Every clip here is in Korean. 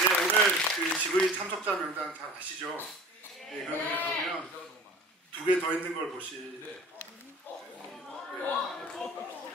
네, 오늘 그 GV 참석자 명단 잘 아시죠? 네, 그런데 보면 두 개 더 있는 걸 네.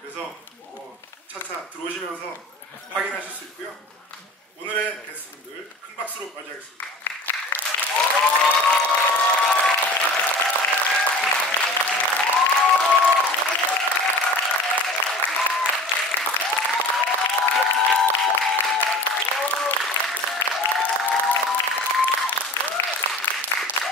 그래서 차차 들어오시면서 확인하실 수 있고요. 오늘의 게스트분들 큰 박수로 맞이하겠습니다.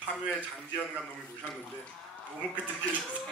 파묘의 장지현 감독을 모셨는데 너무 끝에 계셔서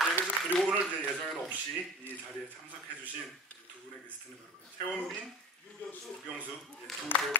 그래서 그리고 오늘 이제 예정에는 없이 이 자리에 참석해주신 두 분의 게스트는 바로 최원빈, 유경수 두 배우분이시고요.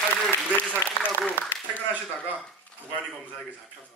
사실 무대기사 끝나고 퇴근하시다가 구관이 검사에게 잡혀서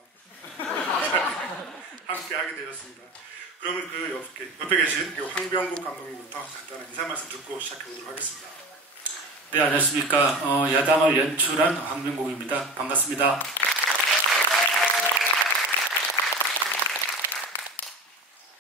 함께 하게 되셨습니다. 그러면 그 옆에 계신 황병국 감독님부터 간단한 인사 말씀 듣고 시작해 보도록 하겠습니다. 네, 안녕하십니까. 야당을 연출한 황병국입니다. 반갑습니다.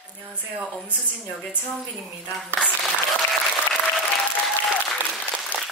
안녕하세요. 엄수진 역의 최원빈입니다. 반갑습니다.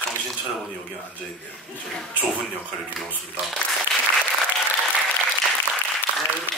정신 차려보니 여기 앉아있네요. 조훈 역할의 유경수입니다. 네,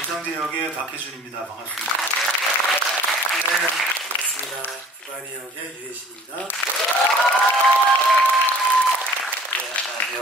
이상대 역의 박혜준입니다. 반갑습니다. 네, 반갑습니다. 구관이 역의 유혜진입니다. 네, 안녕하세요.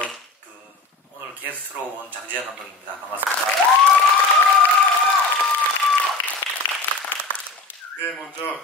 오늘 게스트로 온 장지현 감독입니다. 반갑습니다. 네, 먼저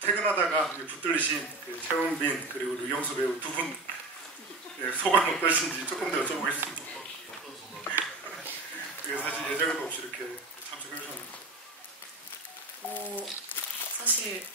퇴근하다가 붙들리신 최원빈 그리고 유경수 배우 두 분 소감 어떠신지 조금 더 여쭤보겠습니다. 사실 예정에도 없이 이렇게 참석해 주셨는데. 사실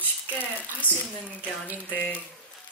쉽게 할 수 있는 게 아닌데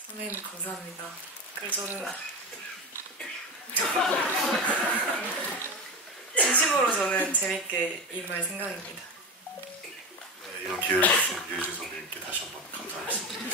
선배님 감사합니다. 그래서 저는 진심으로 저는 재밌게 임할 생각입니다. 네, 이런 기회를 주신 유혜진 선배님께 다시 한번 감사하겠습니다.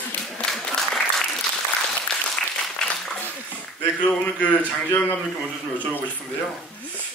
네, 그럼 오늘 장지현 감독님께 먼저 좀 여쭤보고 싶은데요.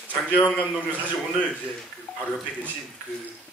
장지현 감독님 사실 오늘 이제 바로 옆에 계신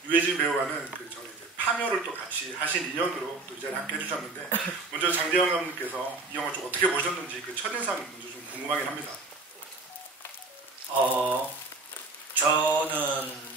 유혜진 배우와는 저희 파묘를 또 같이 하신 인연으로 또 이 자리에 함께 해주셨는데 먼저 장지현 감독님께서 이 영화 좀 어떻게 보셨는지 첫인상 먼저 좀 궁금하긴 합니다. 저는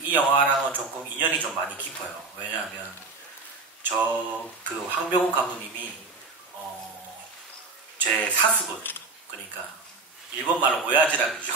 이 영화랑은 조금 인연이 좀 많이 깊어요. 왜냐하면 황병국 감독님이 제 사수거든요. 그러니까 일본말로 오야지라 그러죠.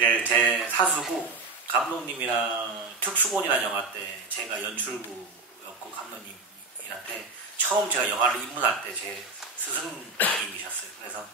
예, 제 사수고 감독님이랑 특수본이라는 영화 때 제가 연출부였고 감독님한테 처음 제가 영화를 입문할 때 제 스승님이셨어요. 그래서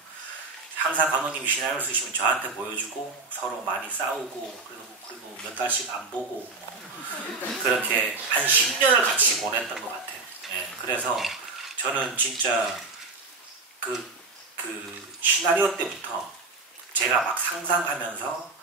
항상 감독님이 시나리오를 쓰시면 저한테 보여주고 서로 많이 싸우고 그리고 몇 달씩 안 보고 그렇게 한 10년을 같이 보냈던 것 같아요. 예, 그래서 저는 진짜 시나리오 때부터 제가 막 상상하면서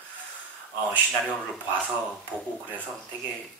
시나리오를 보고 그래서 되게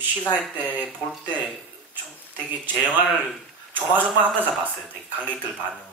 시사회 때 볼 때 좀 되게 제 영화를 조마조마하면서 봤어요. 되게 관객들 반응을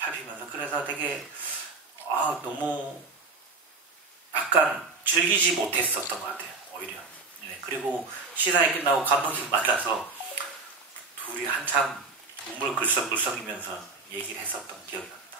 살피면서 그래서 되게 너무 약간 즐기지 못했었던 것 같아요. 오히려. 네, 그리고 시사회 끝나고 감독님 만나서 둘이 한참 눈물 글썽글썽이면서 얘기를 했었던 기억이 납니다.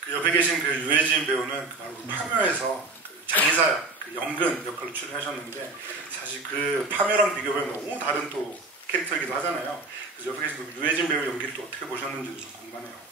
그 옆에 계신 유혜진 배우는 바로 파묘에서 장의사 연근 역할로 출연하셨는데 사실 파묘랑 비교하면 너무 다른 또 캐릭터이기도 하잖아요. 그래서 옆에 계신 유혜진 배우 연기를 또 어떻게 보셨는지도 좀 궁금하네요.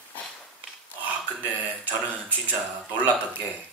근데 저는 진짜 놀랐던 게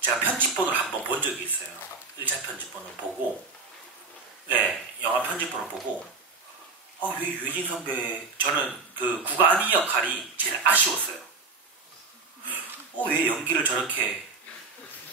제가 편집본을 한번 본 적이 있어요. 1차 편집본을 보고 영화 편집본을 보고 왜 유혜진 선배 저는 구간이 역할이 제일 아쉬웠어요. 왜 연기를 저렇게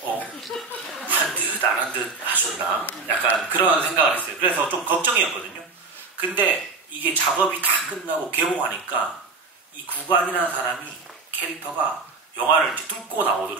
한 듯 안 한 듯 하셨나 약간 그런 생각을 했어요. 그래서 좀 걱정이었거든요. 근데 이게 작업이 다 끝나고 개봉하니까 이 구간이라는 사람이 캐릭터가 영화를 이제 뚫고 나오는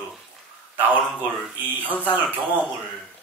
걸 이 현상을 경험을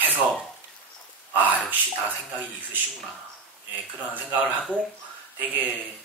해서 역시 다 생각이 있으시구나. 예, 그런 생각을 하고 되게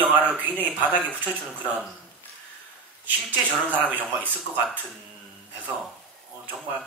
이 영화를 굉장히 바닥에 붙여주는 그런 실제 저런 사람이 정말 있을 것 같은 해서 정말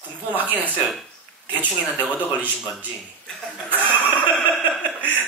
궁금하긴 했어요. 대충 했는데 얻어 걸리신 건지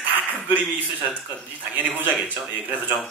다 큰 그림이 있으셨을 건지 당연히 후자겠죠. 예, 그래서 좀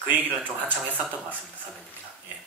그 얘기를 좀 한참 했었던 것 같습니다. 선배님이랑. 예.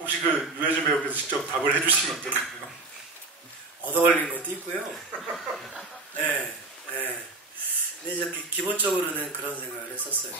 혹시 그 유해진 배우께서 직접 답을 해주시면 어떨까요? 얻어 걸린 것도 있고요. 네, 네. 근데 이제 기본적으로는 그런 생각을 했었어요.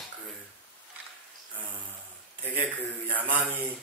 되게 그 야망이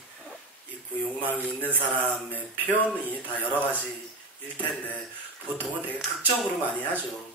있고 욕망이 있는 사람의 표현이 다 여러 가지일 텐데 보통은 되게 극적으로 많이 하죠.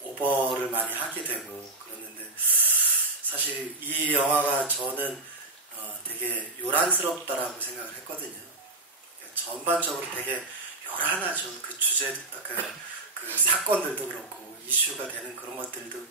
오버를 많이 하게 되고 그러는데 사실 이 영화가 저는 되게 요란스럽다라고 생각을 했거든요. 전반적으로 되게 요란하죠. 그 주제, 그 사건들도 그렇고 이슈가 되는 그런 것들도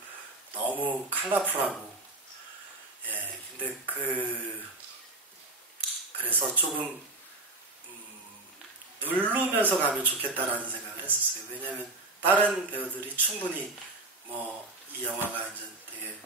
너무 컬러풀하고 예, 근데 그래서 조금 누르면서 가면 좋겠다라는 생각을 했었어요. 왜냐하면 다른 배우들이 충분히 이 영화가 이제 되게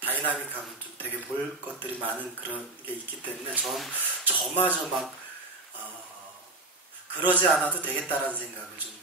다이나믹하고 좀 되게 볼 것들이 많은 그런 게 있기 때문에 저마저 막 그러지 않아도 되겠다라는 생각을 좀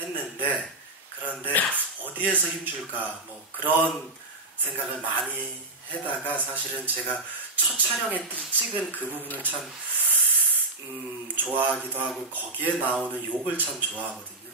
했는데 그런데 어디에서 힘줄까 그런 생각을 많이 해다가 사실은 제가 첫 촬영에 찍은 그 부분을 참 좋아하기도 하고 거기에 나오는 욕을 참 좋아하거든요.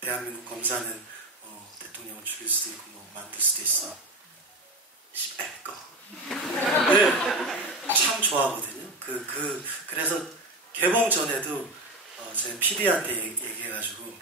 대한민국 검사는 대통령을 죽일 수도 있고 만들 수도 있어. 네, 참 좋아하거든요. 그래서 개봉 전에도 제가 PD한테 얘기해가지고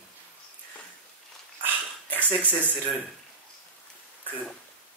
XXS를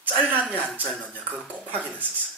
잘랐냐 안 잘랐냐 그걸 꼭 확인했었어요.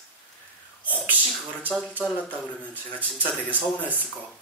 혹시 그거를 잘랐다 그러면 제가 진짜 되게 서운할 것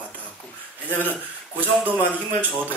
같아갖고 왜냐면은 그 정도만 힘을 줘도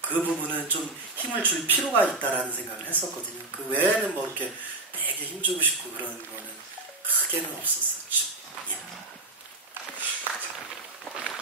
그 부분은 좀 힘을 줄 필요가 있다라는 생각을 했었거든요. 그 외에는 이렇게 되게 힘주고 싶고 그런 거는 크게는 없었었죠. 예.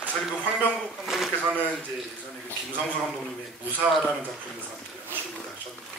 사실 황병국 감독님께서는 이제 예전에 김성수 감독님의 무사라는 작품에서 주를 하셨는데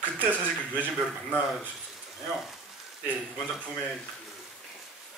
그때 사실 유해진 배우를 만나셨었잖아요. 네. 이번 작품에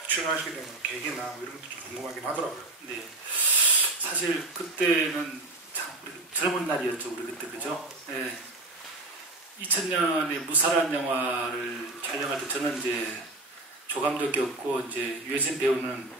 출연하시게 된 계기나 이런 것도 좀 궁금하긴 하더라고요. 네. 사실 그때는 참 우리 젊은 날이었죠. 우리 그때 그죠? 네. 2000년에 무사라는 영화를 촬영할 때 저는 이제 조감독이었고 이제 유해진 배우는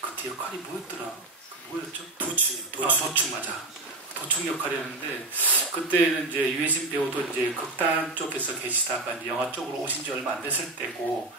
그때 역할이 뭐였더라? 뭐였죠? 도충 맞아. 도충 역할이었는데 그때는 이제 유해진 배우도 이제 극단 쪽에서 계시다가 이제 영화 쪽으로 오신 지 얼마 안 됐을 때고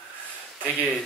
되게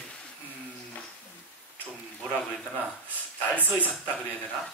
좀 뭐라 그래야 되나 날서 있었다 그래야 되나?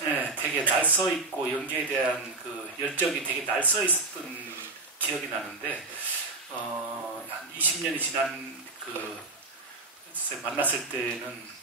네, 되게 날서 있고 연기에 대한 그 열정이 되게 날서 있었던 기억이 나는데 한 20년이 지난 만났을 때는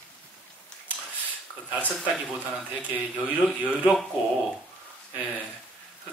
날섰다기보다는 되게 여유롭고 예,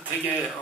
되게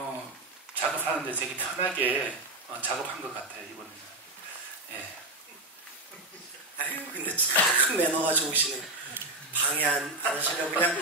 작업하는데 되게 편하게 작업한 것 같아요 이번에는. 예. 아유 근데 참 매너가 좋으시네. 방해 안 하시려고 그냥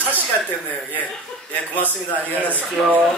차 시간 때문에요. 예, 고맙습니다. 안녕하세요.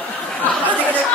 아니 그냥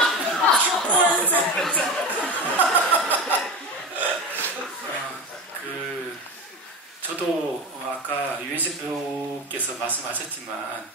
저도 아까 유해진 배우께서 말씀하셨지만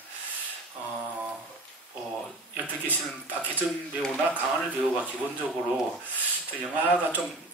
옆에 계시는 박혜준 배우나 강하늘 배우가 기본적으로 영화가 좀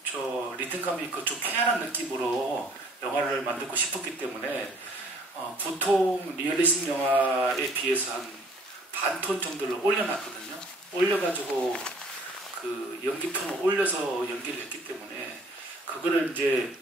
리듬감이 있고 좀 쾌활한 느낌으로 영화를 만들고 싶었기 때문에 보통 리얼리즘 영화에 비해서 한 반 톤 정도를 올려놨거든요. 올려가지고 그 연기 톤을 올려서 연기를 했기 때문에 그거를 이제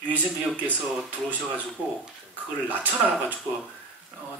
유해진 배우께서 들어오셔가지고 그걸 낮춰놔가지고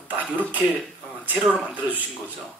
딱 이렇게 제로로 만들어 주신 거죠.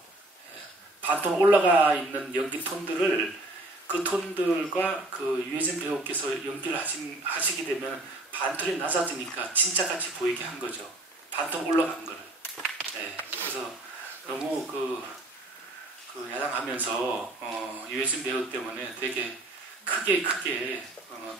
반 톤 올라가 있는 연기 톤들을 그 톤들과 그 유해진 배우께서 연기를 하시게 되면 반톤이 낮아지니까 진짜같이 보이게 한 거죠. 반톤 올라간 거를. 네, 그래서 너무 야당하면서 유해진 배우 때문에 되게 크게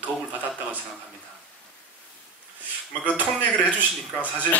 도움을 받았다고 생각합니다. 정말 그 톤 얘기를 해주시니까 사실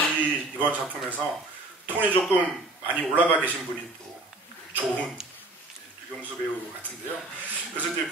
이번 작품에서 톤이 조금 많이 올라가 계신 분이 또 좋은 류경수 배우 같은데요. 그래서 이제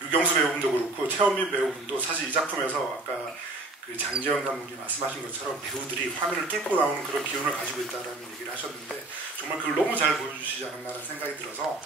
류경수 배우분도 그렇고 최원민 배우분도 사실 이 작품에서 아까 그 장지영 감독님 말씀하신 것처럼 배우들이 화면을 뚫고 나오는 그런 기운을 가지고 있다라는 얘기를 하셨는데 정말 그걸 너무 잘 보여주시지 않았나라는 생각이 들어서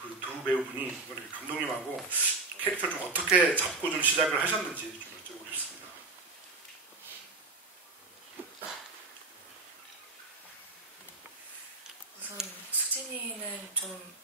그 두 배우분이 이번에 감독님하고 캐릭터를 좀 어떻게 잡고 좀 시작을 하셨는지 좀 여쭤보고 싶습니다. 우선 수진이는 좀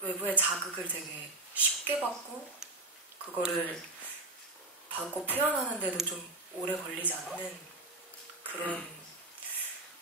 외부의 자극을 되게 쉽게 받고 그거를 받고 표현하는데도 좀 오래 걸리지 않는 그런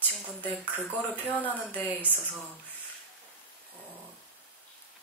친구인데 그거를 표현하는 데 있어서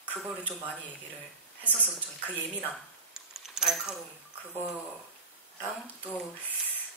그거를 좀 많이 얘기를 했었었죠. 그 예민함, 날카로움 그거랑 또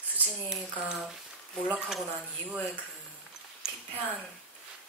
수진이가 몰락하고 난 이후에 그 피폐한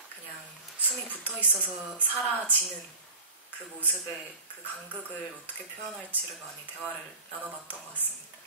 그냥 숨이 붙어 있어서 사라지는 그 모습의 그 간극을 어떻게 표현할지를 많이 대화를 나눠봤던 것 같습니다.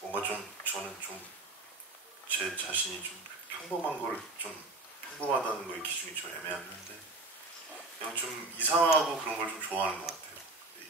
뭔가 좀 저는 좀 제 자신이 좀 평범한 걸 좀 평범하다는 거의 기준이 좀 애매한데 그냥 좀 이상하고 그런 걸 좀 좋아하는 것 같아요. 이게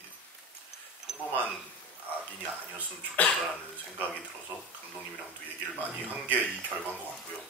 평범한 악인이 아니었으면 좋겠다라는 생각이 들어서 감독님이랑도 얘기를 많이 한 게 이 결과인 것 같고요.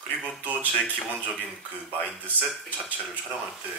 그리고 또 제 기본적인 그 마인드셋 자체를 촬영할 때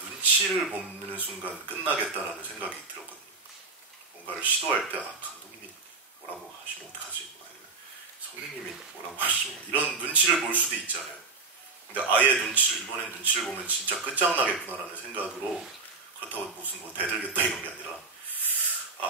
눈치를 보는 순간 끝나겠다라는 생각이 들었거든요. 뭔가를 시도할 때 감독님이 뭐라고 하시면 어떡하지? 아니면 선생님이 뭐라고 하시면 이런 눈치를 볼 수도 있잖아요. 근데 아예 이번엔 눈치를 보면 진짜 끝장나겠구나라는 생각으로 그렇다고 무슨 뭐 대들겠다 이런 게 아니라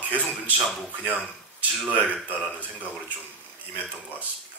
계속 눈치 안 보고 그냥 질러야겠다라는 생각으로 좀 임했던 것 같습니다.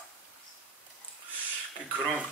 그런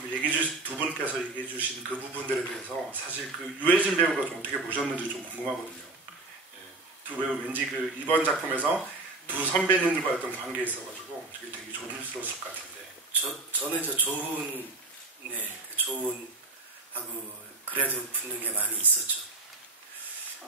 두 분께서 얘기해 주신 그 부분들에 대해서 사실 그 유해진 배우가 좀 어떻게 보셨는지 좀 궁금하거든요. 두 배우 왠지 그 이번 작품에서 두 선배님들과 어떤 관계에 있어가지고 되게 조심스러웠을 것 같은데. 저는 이제 좋은 하고 그래도 붙는 게 많이 있었죠.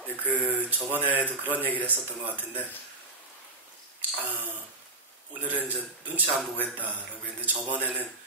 근데 저번에도 그런 얘기를 했었던 것 같은데 오늘은 이제 눈치 안 보고 했다라고 했는데 저번에는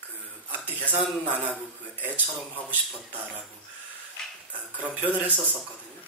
그 앞뒤 계산 안 하고 그 애처럼 하고 싶었다라고 그런 표현을 했었거든요.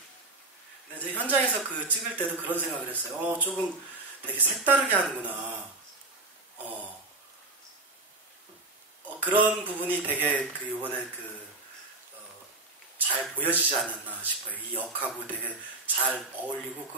근데 이제 현장에서 찍을 때도 그런 생각을 했어요. 조금 되게 색다르게 하는구나. 그런 부분이 되게 이번에 잘 보여지지 않았나 싶어요. 이 역하고 되게 잘 어울리고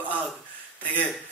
되게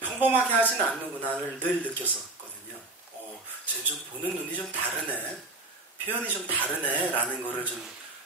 평범하게 하진 않는구나를 늘 느꼈었거든요. 쟤 좀 보는 눈이 좀 다르네, 표현이 좀 다르네 라는 거를 좀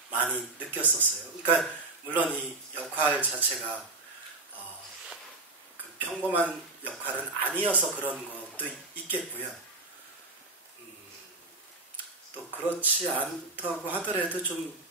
많이 느꼈었어요. 그러니까 물론 이 역할 자체가 그 평범한 역할은 아니어서 그런 것도 있겠고요. 또 그렇지 않다고 하더라도 좀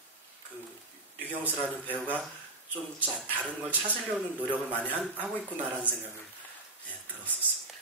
류경수라는 배우가 좀 다른 걸 찾으려는 노력을 많이 하고 있구나라는 생각을 들었었습니다.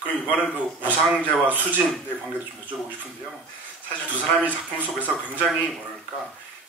그럼 이번엔 그 오상재와 수진의 관계도 좀 여쭤보고 싶은데요. 사실 두 사람이 작품 속에서 굉장히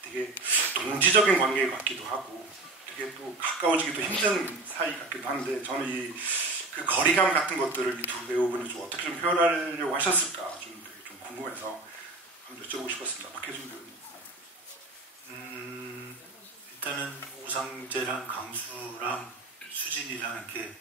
되게 동지적인 관계 같기도 하고 되게 또 가까워지기도 힘든 사이 같기도 한데 저는 그 거리감 같은 것들을 이 두 배우분이 좀 어떻게 좀 표현하려고 하셨을까 좀 궁금해서 한번 여쭤보고 싶었습니다. 박혜준 배우님. 일단은 오상재랑 강수랑 수진이랑 이렇게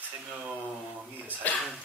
세 명이 사실은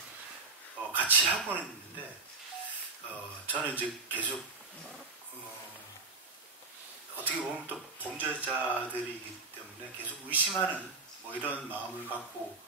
같이 하고는 있는데 저는 이제 계속 어떻게 보면 또 범죄자들이기 때문에 계속 의심하는 이런 마음을 갖고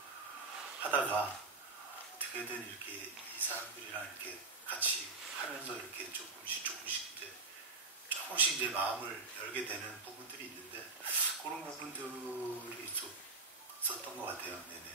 하다가 어떻게든 이렇게 이 사람들이랑 이렇게 같이 하면서 이렇게 조금씩 이제 마음을 열게 되는 부분들이 있는데 그런 부분들이 있었던 것 같아요. 네네.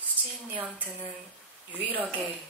수진이한테는 유일하게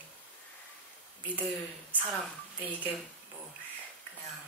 믿을 사람. 근데 이게 그냥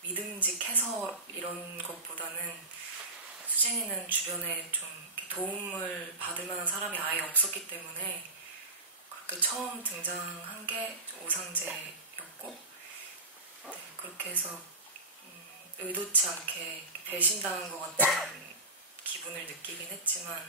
믿음직해서 이런 것보다는 수진이는 주변에 좀 이렇게 도움을 받을 만한 사람이 아예 없었기 때문에 그렇게 처음 등장한 게 오상재였고, 네, 그렇게 해서 의도치 않게 배신당한 것 같은 기분을 느끼긴 했지만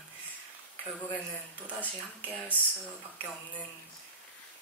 결국에는 또다시 함께할 수밖에 없는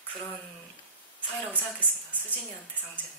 그런 사이라고 생각했습니다. 수진이한테 상재는.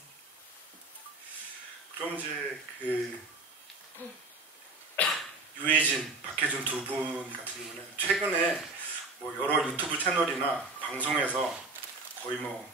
그럼 이제 그 유해진, 박해준 두 분 같은 경우는 최근에 뭐 여러 유튜브 채널이나 방송에서 거의 뭐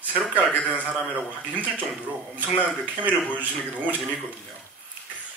새롭게 알게 된 사람이라고 하기 힘들 정도로 엄청난 그 케미를 보여주시는 게 너무 재밌거든요.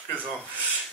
그래서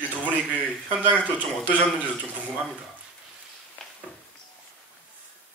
이 두 분이 그 현장에서 좀 어떠셨는지도 좀 궁금합니다.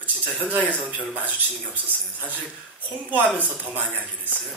진짜 현장에서는 별로 마주치는 게 없었어요. 사실 홍보하면서 더 많이 알게 됐어요.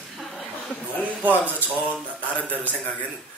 홍보하면서 저 나름대로 생각엔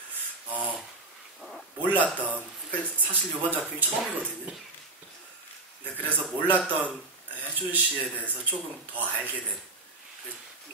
몰랐던, 그러니까 사실 이번 작품이 처음이거든요. 근데 그래서 몰랐던 혜준 씨에 대해서 조금 더 알게 된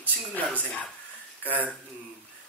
친근감이 생각. 그러니까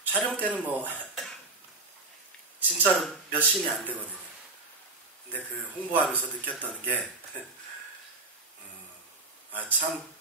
촬영 때는 뭐 진짜로 몇 씬이 안 되거든요. 근데 그 홍보하면서 느꼈던 게 참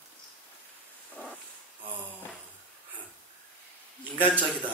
인간적이다.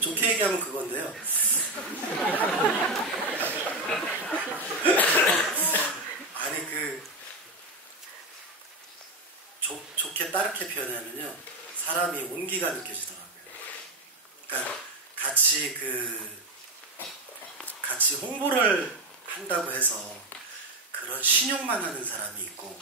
좋게 얘기하면 그건데요. 아니 좋게 따르게 표현하면요, 사람이 온기가 느껴지더라고요. 그러니까 같이 홍보를 한다고 해서 그런 신용만 하는 사람이 있고,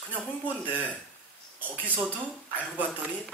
그냥 홍보인데 거기서도 알고 봤더니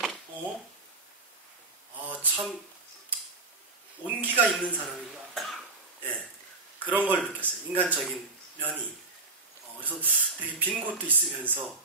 참 온기가 있는 사람이구나. 예, 그런 걸 느꼈어요. 인간적인 면이. 그래서 되게 빈 곳도 있으면서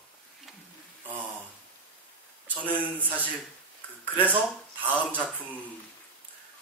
저는 사실 그래서 다음 작품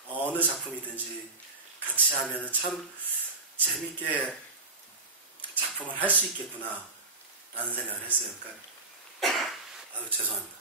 어느 작품이든지 같이 하면 참 재밌게 작품을 할 수 있겠구나 라는 생각을 했어요. 그러니까 죄송합니다.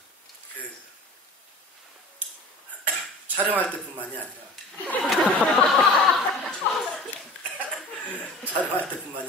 촬영할 때뿐만이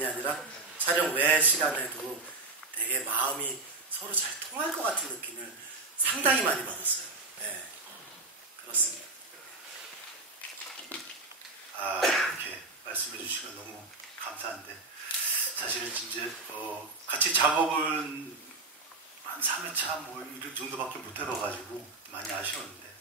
아니라 촬영 외 시간에도 되게 마음이 서로 잘 통할 것 같은 느낌을 상당히 많이 받았어요. 네, 그렇습니다. 이렇게 말씀해 주시면 너무 감사한데, 사실은 이제 같이 작업은 한 3회차 뭐 이런 정도밖에 못 해봐가지고 많이 아쉬웠는데,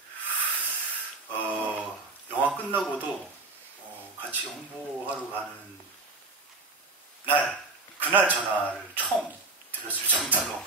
영화 끝나고도 같이 홍보하러 가는 그날 전화를 처음 드렸을 정도로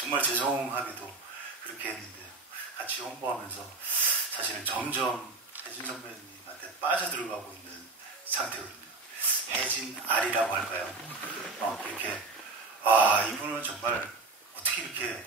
정말 죄송하게도 그렇게 했는데, 같이 홍보하면서 사실은 점점 혜진 선배님한테 빠져들어가고 있는 상태거든요. 혜진 알이라고 할까요? 이렇게 이분은 정말 어떻게 이렇게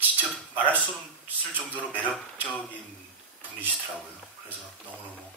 진짜 말할 수 없을 정도로 매력적인 분이시더라고요. 그래서 너무너무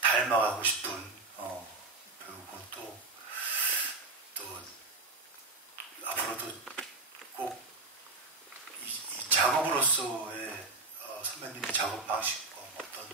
닮아가고 싶은 배우고 또 앞으로도 꼭 이 작업으로서의 선배님의 작업 방식과 어떤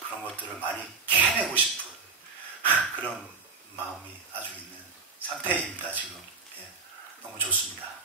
그런 것들을 많이 캐내고 싶은 그런 마음이 아주 있는 상태입니다, 지금. 예, 너무 좋습니다.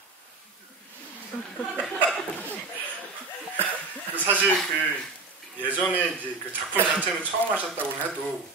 사실 예전에 이제 그 작품 자체는 처음 하셨다고는 해도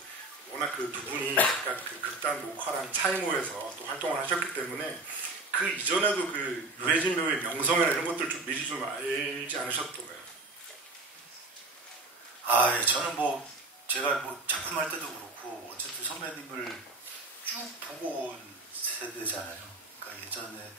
워낙 그 두 분이 약간 그 극단 목화랑 차이모에서 또 활동을 하셨기 때문에 그 이전에도 그 유해진 배우의 명성이나 이런 것들 좀 미리 좀 알지 않으셨던가요? 예, 저는 제가 작품할 때도 그렇고 어쨌든 선배님을 쭉 보고 온 세대잖아요. 그러니까 예전에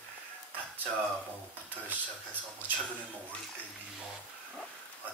타짜부터 시작해서 최근에 올빼미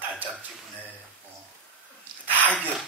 달짝지근에 다 이게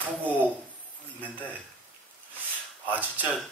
보고 있는데, 진짜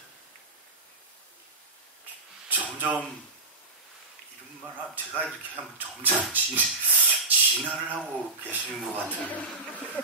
점점 이런 말 하면 제가 이렇게 하면 점점 진화를 하고 계시는 것 같아요.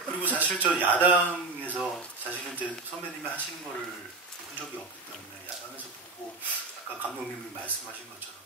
그리고 사실 저 야당에서 사실은 이제 선배님이 하시는 거를 본 적이 없기 때문에 야당에서 보고 아까 감독님이 말씀하신 것처럼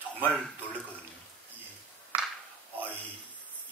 정말 놀랬거든요. 이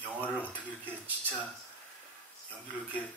영화를 어떻게 이렇게 진짜 연기를 이렇게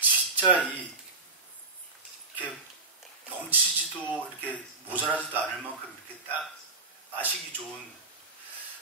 진짜 이렇게 넘치지도 이렇게 모자라지도 않을 만큼 이렇게 딱 마시기 좋은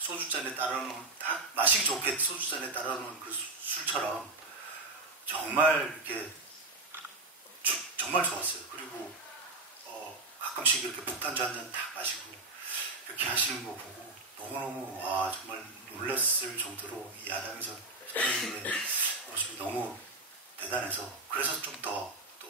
소주잔에 따라놓은 딱 마시기 좋게 소주잔에 따라놓은 그 술처럼 정말 이렇게 정말 좋았어요. 그리고 가끔씩 이렇게 폭탄주 한 잔 딱 마시고 이렇게 하시는 거 보고 너무너무 와 정말 놀랐을 정도로 이 야당에서 선생님의 모습이 너무 대단해서 그래서 좀 더 또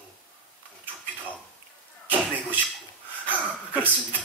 좋기도 하고 힘내고 싶고 그렇습니다.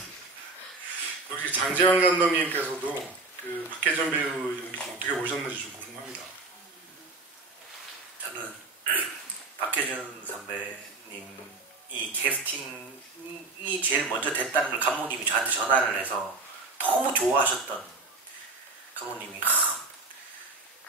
혹시 장재환 감독님께서도 그 박혜준 배우 연기 좀 어떻게 보셨는지 좀 궁금합니다. 저는 박혜준 선배님이 캐스팅이 제일 먼저 됐다는 걸 감독님이 저한테 전화를 해서 너무 좋아하셨던 감독님이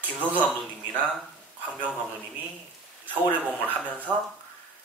김성수 감독님이랑 황병호 감독님이 서울의 봄을 하면서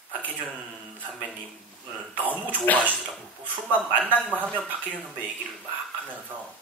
박혜준 선배님을 너무 좋아하시더라고요. 술만 만나기만 하면 박혜준 선배 얘기를 막 하면서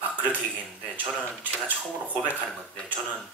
막 그렇게 얘기했는데 저는 제가 처음으로 고백하는 건데 저는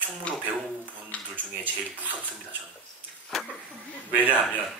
충무로 배우분들 중에 제일 무섭습니다. 저는. 왜냐하면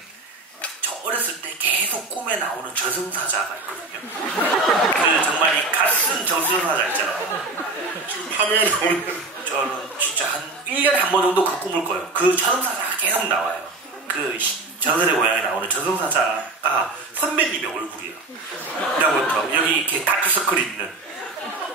저 어렸을 때 계속 꿈에 나오는 저승사자가 있거든요. 그 정말 이 갓쓴 저승사자 있잖아요. 지금 화면에 나오는 저는 진짜 한 1년에 한 번 정도 그 꿈을 꿔요. 그 저승사자가 계속 나와요. 그 전설의 고향에 나오는 저승사자가 선배님의 얼굴이에요. 그다음부터 여기 이렇게 다크서클이 있는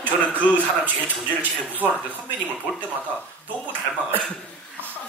저는 그 사람 존재를 제일 무서워하는데 선배님을 볼 때마다 너무 닮아가지고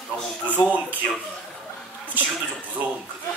너무 무서운 기억이 지금도 좀 무서운 그게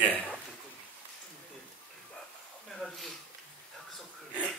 예.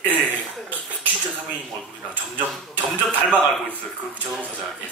예, 진짜 선배님 얼굴이랑 점점 닮아가고 있어요. 그 저승사자에게.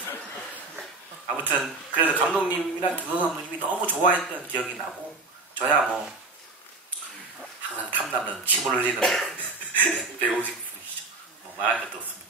아무튼 그래서 감독님이랑 김성수 감독님이 너무 좋아했던 기억이 나고 저야 뭐 항상 탐나는 침을 흘리는 배우신 분이죠. 뭐 말할 것도 없습니다.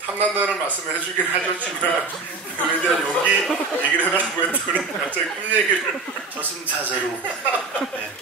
탐난다는 말씀을 해주긴 하셨지만 그에 대한 연기 얘기를 해달라고 했더니 갑자기 꿈 얘기를 저승사자로 네.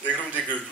네, 그럼 이제 그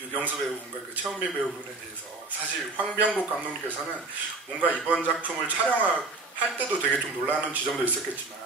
유경수 배우분과 그 최원빈 배우분에 대해서 사실 황병국 감독님께서는 뭔가 이번 작품을 촬영할 때도 되게 좀 놀라는 지점도 있었겠지만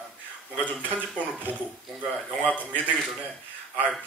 뭔가 좀 편집본을 보고 뭔가 영화 공개되기 전에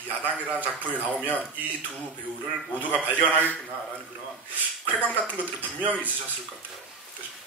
이 야당이라는 작품이 나오면 이 두 배우를 모두가 발견하겠구나라는 그런 쾌감 같은 것들이 분명히 있으셨을 것 같아요. 어떠신가요?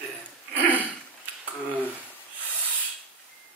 네.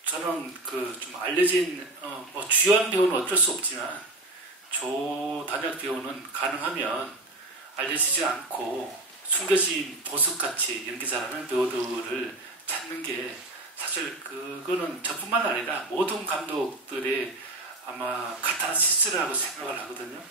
저는 좀 알려진 뭐 주연 배우는 어쩔 수 없지만 조단역 배우는 가능하면 알려지지 않고 숨겨진 보석같이 연기 잘하는 배우들을 찾는 게 사실 그거는 저뿐만 아니라 모든 감독들의 아마 카타르시스라고 생각을 하거든요.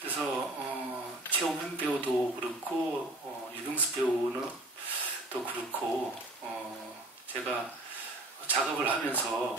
그래서 최호민 배우도 그렇고 유경수 배우는 또 그렇고 제가 작업을 하면서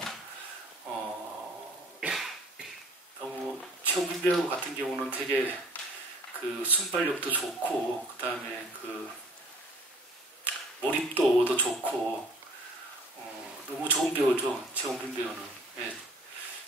너무 최호민 배우 같은 경우는 되게 그 순발력도 좋고 그 다음에 그 몰입도도 좋고 너무 좋은 배우죠. 최호민 배우는. 예.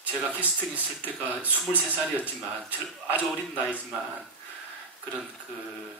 제가 캐스팅했을 때가 23살이었지만 아주 어린 나이지만 그런 그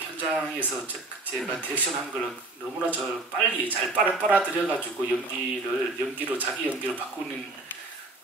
현장에서 제가 디렉션한 걸 너무나 빨리 잘 빨아들여가지고 연기로 자기 연기를 바꾸는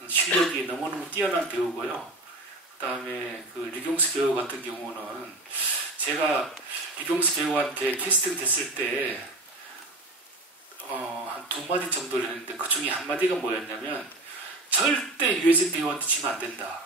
실력이 너무너무 뛰어난 배우고요. 그 다음에 그 류경수 배우 같은 경우는 제가 류경수 배우한테 캐스팅 됐을 때 한 2마디 정도를 했는데 그 중에 한 마디가 뭐였냐면 절대 유해진 배우한테 지면 안 된다.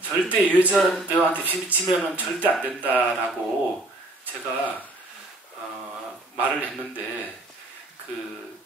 절대 유해진 배우한테 지면은 절대 안 된다라고 제가 말을 했는데 그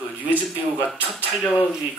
유해진 배우가 첫 촬영이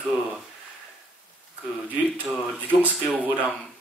유경수 배우랑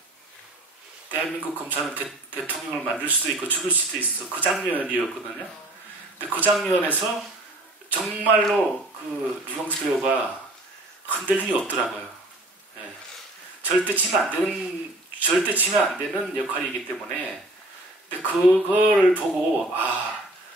대한민국 검찰은 대통령을 만들 수도 있고 죽일 수도 있어. 그 장면이었거든요. 근데 그 장면에서 정말로 그 유경수 배우가 흔들림이 없더라고요. 예. 절대 지면 안 되는 역할이기 때문에. 근데 그걸 보고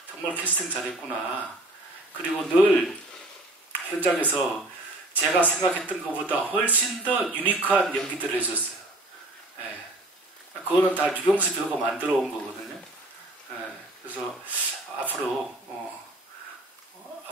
정말 캐스팅 잘했구나. 그리고 늘 현장에서 제가 생각했던 것보다 훨씬 더 유니크한 연기들을 해줬어요. 예. 그거는 다 류병수 배우가 만들어 온 거거든요. 예. 그래서 앞으로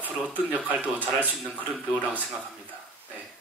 어떤 역할도 잘할 수 있는 그런 배우라고 생각합니다. 네.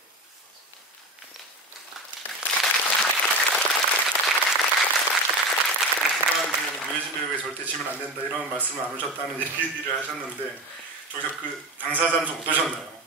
유해진 배우에 절대 지면 안 된다 이런 말씀을 안 하셨다는 얘기를 하셨는데 저기서 그 당사자는 좀 어떠셨나요?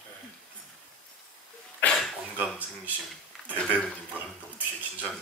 언감생심 대배우님과 하는데 어떻게 긴장이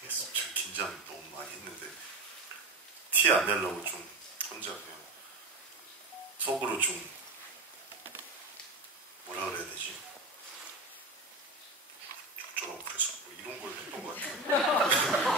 되겠어? 저 긴장 너무 많이 했는데 티 안 내려고 좀 혼자 그냥 속으로 좀 뭐라 그래야 되지? 어쩌라고 그래서 뭐 이런 걸 했던 것 같아요.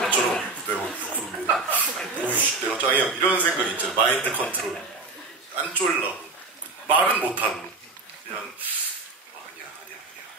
어쩌라고 내가 짱이야 이런 생각이 있잖아요. 마인드 컨트롤 안 쫄라고 말은 못하고 그냥 아니야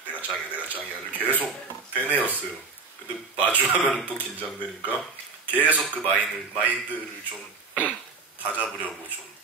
내가 짱이야 계속 되뇌었어요. 근데 마주하면 또 긴장되니까 계속 그 마인드를 좀 다잡으려고 좀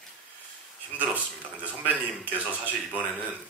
힘들었습니다. 근데 선배님께서 사실 이번에는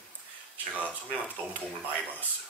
제가 선배님한테 너무 도움을 많이 받았어요.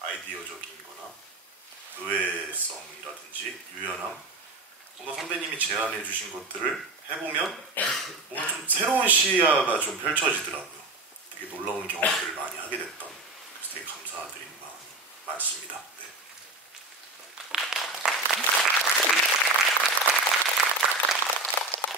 아이디어적인 거나 의외성이라든지 유연함 뭔가 선배님이 제안해 주신 것들을 해보면 뭔가 좀 새로운 시야가 좀 펼쳐지더라고요. 되게 놀라운 경험들을 많이 하게 됐던 그래서 되게 감사드리는 마음이 많습니다. 네.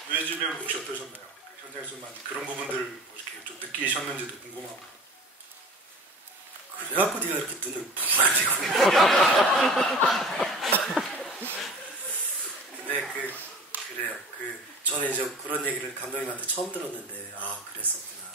유해진 배우 혹시 어떠셨나요? 현장에서만 그런 부분들 뭐 이렇게 좀 느끼셨는지도 궁금하고. 그래갖고 네가 이렇게 눈을 부르고. 근데 그래요. 저는 이제 그런 얘기를 감독님한테 처음 들었는데 그랬었구나.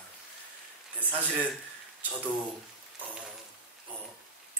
근데 사실은 저도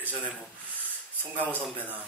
예전에 송강호 선배나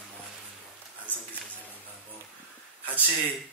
안성기 선생님과 같이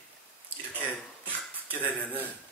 이렇게 딱 붙게 되면은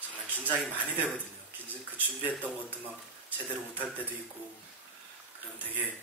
정말 긴장이 많이 되거든요. 그 준비했던 것도 막 제대로 못할 때도 있고, 그럼 되게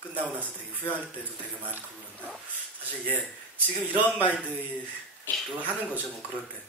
끝나고 나서 되게 후회할 때도 되게 많고 그런데 사실 지금 이런 마인드로 하는 거죠. 뭐 그럴 때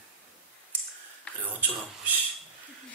그래 어쩌라고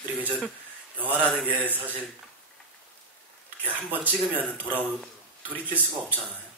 그리고 이제 영화라는 게 사실 이렇게 한번 찍으면 돌이킬 수가 없잖아요.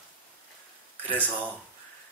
그래서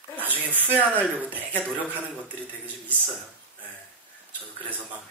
나중에 후회 안 하려고 되게 노력하는 것들이 되게 좀 있어요. 네. 저도 그래서 막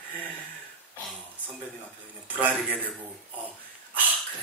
선배님 앞에 그냥 불안하게 되고 그래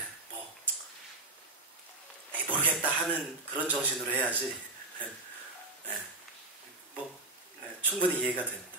모르겠다 하는 그런 정신으로 해야지. 충분히 이해가 됩니다.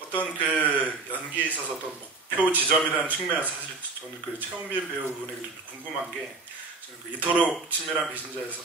어떤 그 연기에 있어서 어떤 목표 지점이라는 측면에서 사실 저는 그 최홍빈 배우분에게 궁금한 게 저는 그 이토록 친밀한 배신자에서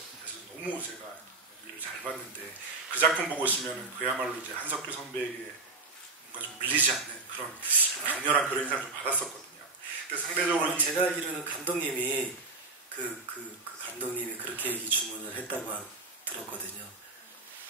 너무 제가 연기를 잘 봤는데 그 작품 보고 있으면 그야말로 이제 한석규 선배에게 뭔가 좀 밀리지 않는 그런 강렬한 그런 인상을 좀 받았었거든요. 그래서 상대적으로 제가 알기로는 감독님이 그 감독님이 그렇게 이 주문을 했다고 들었거든요.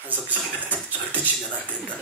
한석규 선배한테 절대 치면 안 된다.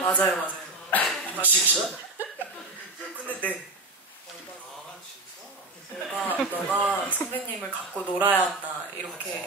맞아요. 진짜? 근데 네. 너가 선배님을 갖고 놀아야 한다 이렇게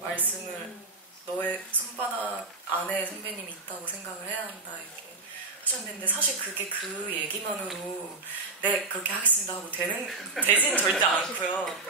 말씀을 너의 손바닥 안에 선배님이 있다고 생각을 해야 한다 이렇게 하셨는데 사실 그게 그 얘기만으로 네 그렇게 하겠습니다 하고 되진 절대 않고요.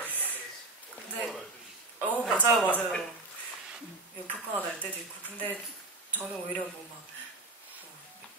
근데 맞아요. 역효과가 날 때도 있고 근데 저는 오히려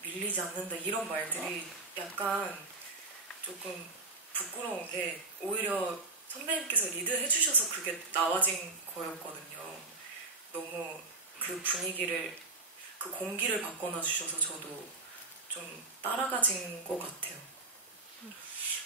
밀리지 않는다 이런 말들이 약간 조금 부끄러운 게 오히려 선배님께서 리드해 주셔서 그게 나와진 거였거든요. 너무 그 분위기를 그 공기를 바꿔놔 주셔서 저도 좀 따라가진 것 같아요.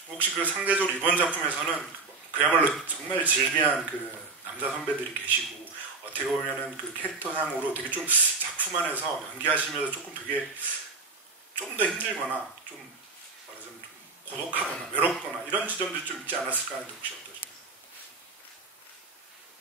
혹시 그 상대적으로 이번 작품에서는 그야말로 정말 질비한 그 남자 선배들이 계시고 어떻게 보면은 그 캐릭터상으로 되게 좀 작품 안에서 연기하시면서 조금 되게 좀 더 힘들거나 좀 말하자면 좀 고독하거나 외롭거나 이런 지점들이 좀 있지 않았을까 하는데 혹시 어떠세요?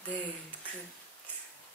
네,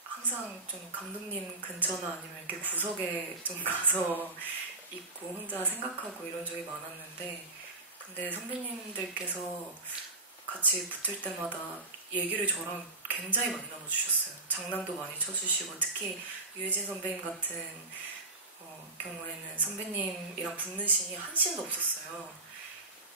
항상 좀 감독님 근처나 아니면 이렇게 구석에 좀 가서 있고 혼자 생각하고 이런 적이 많았는데 근데 선배님들께서 같이 붙을 때마다 얘기를 저랑 굉장히 많이 나눠주셨어요. 장난도 많이 쳐주시고 특히 유해진 선배님 같은 경우에는 선배님이랑 붙는 신이 한 씬도 없었어요.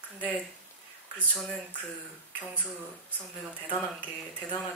근데 그래서 저는 그 경수 선배가 대단하게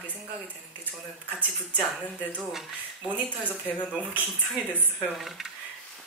생각이 되는 게 저는 같이 붙지 않는데도 모니터에서 뵈면 너무 긴장이 됐어요.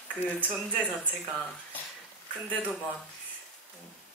그 존재 자체가. 근데도 막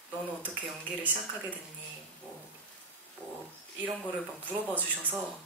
너는 어떻게 연기를 시작하게 됐니? 뭐 이런 거를 막 물어봐 주셔서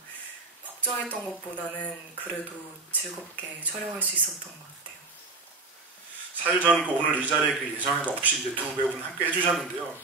걱정했던 것보다는 그래도 즐겁게 촬영할 수 있었던 것 같아요. 사실 저는 오늘 이 자리에 그 예정에도 없이 이제 두 배우분 함께 해주셨는데요.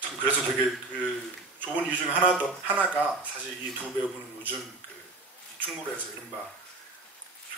참 그래서 되게 그 좋은 이유 중에 하나가 사실 이 두 배우분은 요즘 그 충무로에서 이른바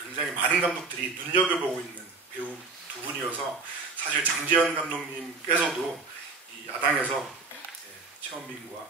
굉장히 많은 감독들이 눈여겨보고 있는 배우 두 분이어서 사실 장지현 감독님께서도 이 야당에서 최원빈과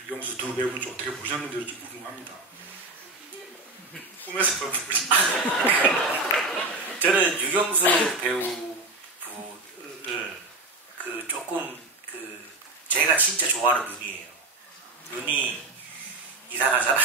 유경수 두 배우는 좀 어떻게 보셨는지 좀 궁금합니다. 꿈에서 저는 유경수 배우를 그 조금 그 제가 진짜 좋아하는 눈이에요. 눈이 이상하잖아요.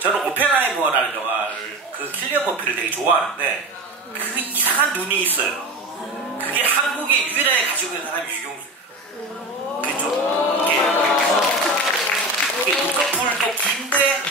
저는 오펜하이머라는 영화를 그 킬리언 머피를 되게 좋아하는데 그 이상한 눈이 있어요. 그게 한국에 유일하게 가지고 있는 사람이 유경수예요. 그게 좀 이게 눈꺼풀도 긴데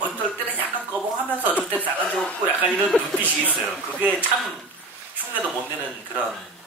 어떨 때는 약간 꺼벙하면서 어떨 때는 싸가지 없고 약간 이런 눈빛이 있어요. 그게 참 흉내도 못 내는 그런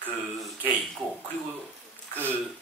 그게 있고, 그리고 그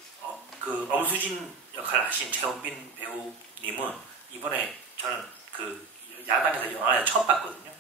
엄수진 역할을 하신 최원빈 배우님은 이번에 저는 그 야당에서 영화를 처음 봤거든요.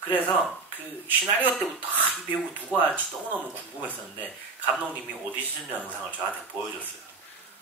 그래서 그 시나리오 때부터 이 배우 누구 할지 너무너무 궁금했었는데 감독님이 오디션 영상을 저한테 보여줬어요.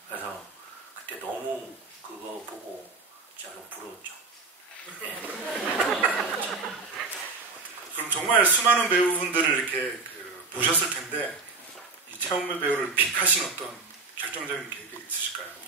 그래서 그때 너무 그거 보고 진짜 너무 부러웠죠. 네. 그럼 정말 수많은 배우분들을 이렇게 보셨을 텐데 이 최원빈 배우를 픽하신 어떤 결정적인 계획이 있으실까요?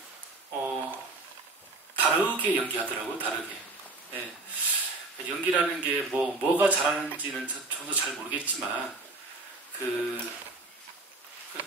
다르게 연기하더라고요. 다르게. 네. 연기라는 게 뭐가 잘하는지는 저도 잘 모르겠지만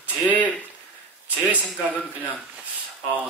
제 생각은 그냥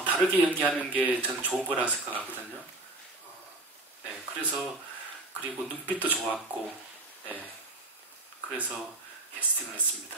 다르게 연기하는 게 저는 좋은 거라고 생각하거든요. 네, 그리고 눈빛도 좋았고, 네, 그래서 캐스팅을 했습니다.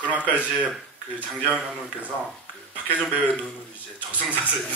그럼 아까 이제 그 장지현 감독님께서 그 박혜준 배우의 눈은 이제 저승사슬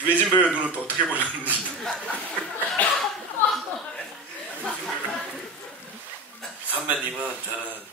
유해진 배우의 눈은 또 어떻게 보셨는지. 선배님은 저는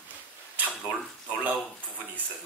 참 놀라운 부분이 있어요.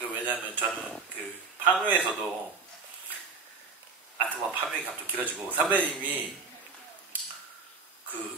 왜냐하면 저는 그 파묘에서도 파묘가 좀 길어지고 선배님이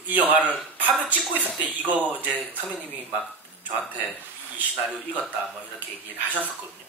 이 영화를 파묘 찍고 있을 때 이거 이제 선배님이 막 저한테 이 시나리오 읽었다 뭐 이렇게 얘기를 하셨었거든요.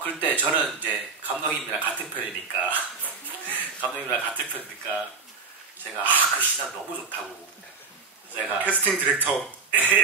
그때 저는 이제 감독님이랑 같은 편이니까 제가 그 시나리오 너무 좋다고 제가 캐스팅 디렉터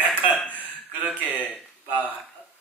약간 그렇게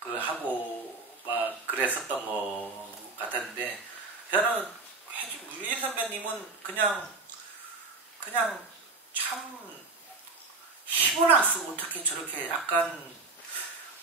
하고 그랬었던 것 같았는데 저는 유해진 선배님은 그냥 참 힘을 안 쓰고 어떻게 저렇게 약간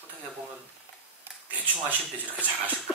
어떻게 보면 대충 하시는데 저렇게 잘하실까.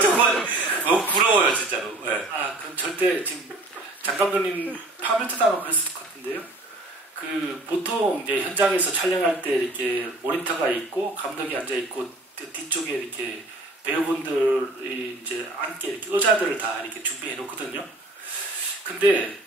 정말 너무 부러워요 진짜로. 네. 그럼 절대 지금 장 감독님 파묘트다고 그랬을 것 같은데요. 보통 이제 현장에서 촬영할 때 이렇게 모니터가 있고 감독이 앉아 있고 뒤쪽에 이렇게 배우분들이 이제 앉게 이렇게 의자들을 다 이렇게 준비해 놓거든요. 근데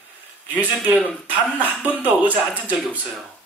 유해진 배우는 단 한 번도 의자 앉은 적이 없어요.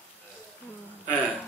네.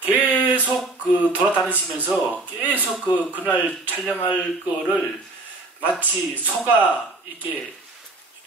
계속 돌아다니시면서 계속 그날 촬영할 거를 마치 소가 이렇게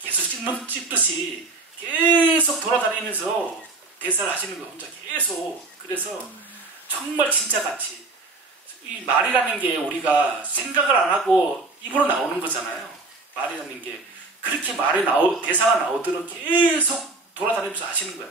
계속 씹듯이 계속 돌아다니면서 대사를 하시는 거 혼자 계속. 그래서 정말 진짜같이 이 말이라는 게 우리가 생각을 안 하고 입으로 나오는 거잖아요. 말이라는 게 그렇게 대사가 나오도록 계속 돌아다니면서 하시는 거야.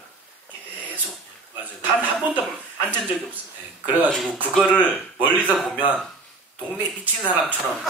계속. 맞아요. 단 한 번도 앉은 적이 없어요. 네, 그래가지고 그거를 멀리서 보면 동네 미친 사람처럼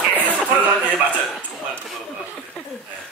계속 돌아다니는. 네, 맞아요. 정말 그거. 네.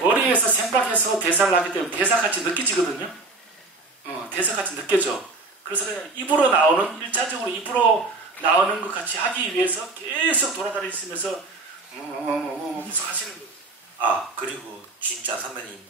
머리에서 생각해서 대사를 하기 때문에 대사같이 느껴지거든요. 대사같이 느껴져. 그래서 그냥 입으로 나오는 1차적으로 입으로 나오는 것 같이 하기 위해서 계속 돌아다니시면서 하시는 거예요. 아, 그리고 진짜 선배님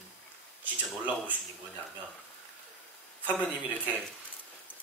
진짜 놀라우신 게 뭐냐면 선배님이 이렇게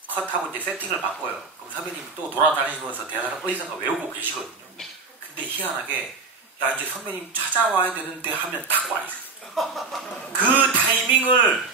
컷하고 이제 세팅을 바꿔요. 그럼 선배님이 또 돌아다니면서 대사를 어디선가 외우고 계시거든요. 근데 희한하게 야 이제 선배님 찾아와야 되는데 하면 딱 와 있어. 그 타이밍을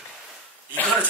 이거는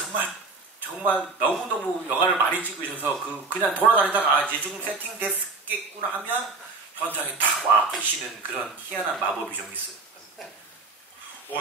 정말 너무너무 영화를 많이 찍으셔서 그냥 돌아다니다가 아, 이제 지금 세팅 됐겠구나 하면 현장에 딱 와 계시는 그런 희한한 마법이 좀 있어요.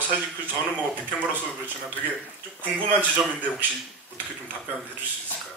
사실 저는 뭐 비평가로서 그렇지만 되게 좀 궁금한 지점인데 혹시 어떻게 좀 답변해 주실 수 있을까요?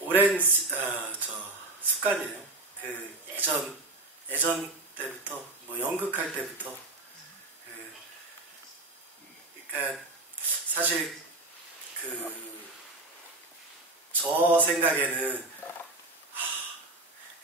오랜 습관이에요. 예전 때부터 뭐 연극할 때부터 그러니까 사실 저 생각에는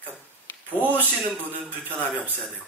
그러니까 보시는 분은 불편함이 없어야 되고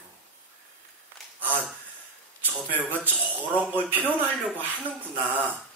저 배우가 저런 걸 표현하려고 하는구나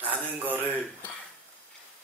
라는 거를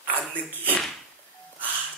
안 느끼게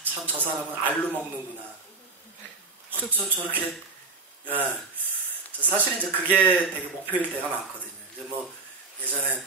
참 저 사람은 알로 먹는구나 어쩜 저렇게 사실 이제 그게 되게 목표일 때가 많거든요. 이제 뭐 예전에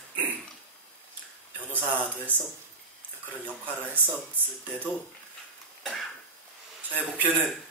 변호사도 그런 역할을 했었을 때도 저의 목표는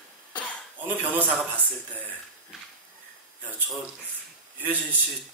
어느 변호사가 봤을 때 저 유해진 씨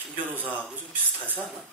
김 변호사하고 좀 비슷하지 않아?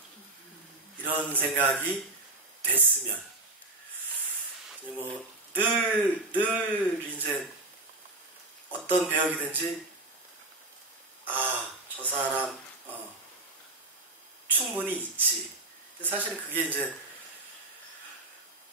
이런 생각이 됐으면 뭐 늘 이제 어떤 배역이든지 저 사람 충분히 있지. 사실 그게 이제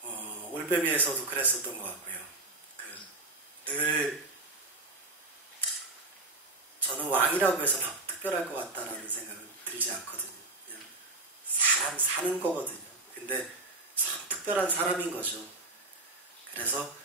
올빼미에서도 그랬었던 것 같고요. 늘 저는 왕이라고 해서 막 특별할 것 같다라는 생각은 들지 않거든요. 그냥 사람 사는 거거든요. 근데 참 특별한 사람인 거죠. 그래서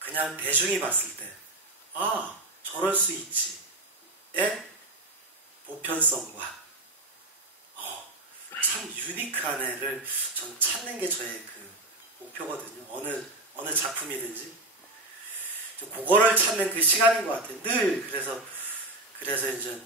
그냥 대중이 봤을 때 저럴 수 있지 의 보편성과 참 유니크한 애를 전 찾는 게 저의 목표거든요. 어느 작품이든지 그거를 찾는 그 시간인 것 같아요. 늘 그래서 이제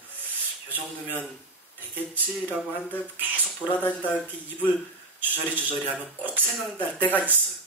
이 정도면 되겠지라고 하는데 계속 돌아다니다 이렇게 입을 주저리 하면 꼭 생각날 때가 있어요.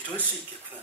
이럴 수 있겠구나.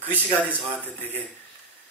그 시간이 저한테 되게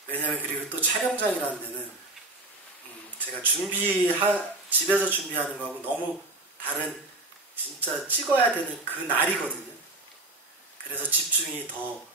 왜냐면 그리고 또 촬영장이라는 데는 제가 집에서 준비하는 거하고 너무 다른 진짜 찍어야 되는 그 날이거든요. 그래서 집중이 더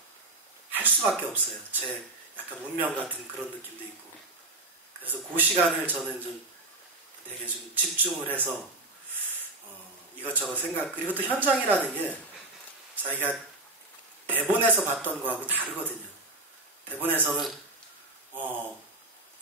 할 수밖에 없어요. 제 약간 운명 같은 그런 느낌도 있고. 그래서 그 시간을 저는 좀 되게 좀 집중을 해서 이것저것 그리고 또 현장이라는 게 자기가 대본에서 봤던 거하고 다르거든요. 대본에서는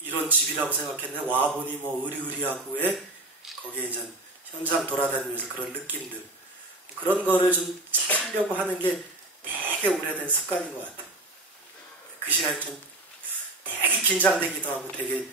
이런 집이라고 생각했는데 와보니 뭐 으리으리하고에 거기에 이제 현장 돌아다니면서 그런 느낌들 그런 거를 좀 찾으려고 하는 게 되게 오래된 습관인 것 같아요. 그 시간이 좀 되게 긴장되기도 하고 되게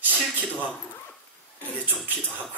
싫기도 하고 되게 좋기도 하고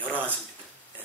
여러 가지입니다. 네.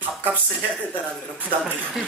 밥값을 해야 된다는 그런 부담도 있고.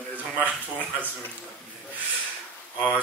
네, 정말 좋은 말씀입니다.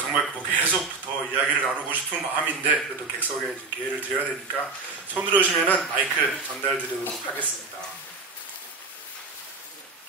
정말 뭐 계속 더 이야기를 나누고 싶은 마음인데 그래도 객석에 기회를 드려야 되니까 손 들어오시면은 마이크 전달드리도록 하겠습니다.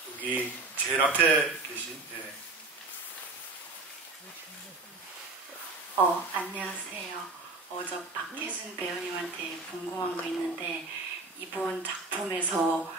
여기 제일 앞에 계신 안녕하세요. 저 박혜준 배우님한테 궁금한 거 있는데 이번 작품에서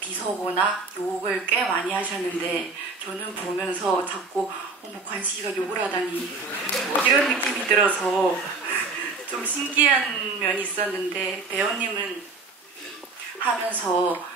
비속어나 욕을 꽤 많이 하셨는데 저는 보면서 자꾸 관식이가 욕을 하다니 이런 느낌이 들어서 좀 신기한 면이 있었는데 배우님은 하면서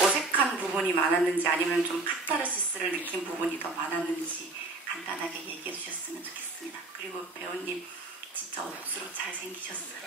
어색한 부분이 많았는지 아니면 좀 카타르시스를 느낀 부분이 더 많았는지 간단하게 얘기해 주셨으면 좋겠습니다. 그리고 배우님 진짜 억수로 잘생기셨어요.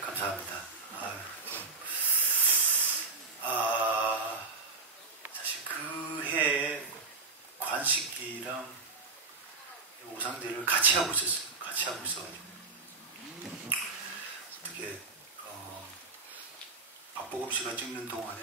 감사합니다. 사실 그 해에 관식이랑 오상제를 같이 하고 있었어요. 같이 하고 있어가지고 어떻게 박보검 씨가 찍는 동안에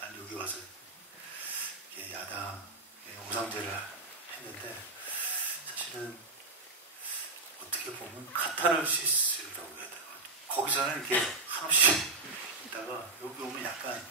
난 여기 와서 야당의 오상제를 했는데 사실은 어떻게 보면 카타르시스라고 해야 되나. 거기서는 이렇게 한없이 있다가 여기 오면 약간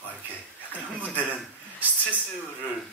막 이렇게 약간 흥분되는 스트레스를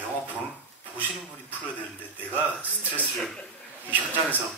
영화 보시는 분이 풀어야 되는데 내가 스트레스를 이 현장에서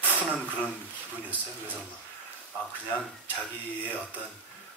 푸는 그런 기분이었어요. 그래서 그냥 자기의 어떤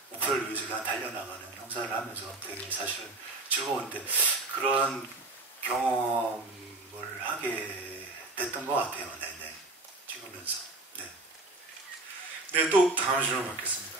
목표를 위해서 그냥 달려나가는 형사를 하면서 되게 사실은 즐거웠는데 그런 경험을 하게 됐던 것 같아요. 네네. 찍으면서. 네. 네, 또 다음 질문 받겠습니다.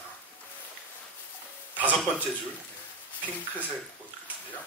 5번째 줄. 핑크색 옷 같은데요.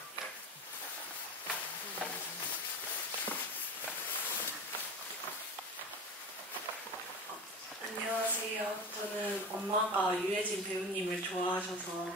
안녕하세요. 저는 엄마가 유해진 배우님을 좋아하셔서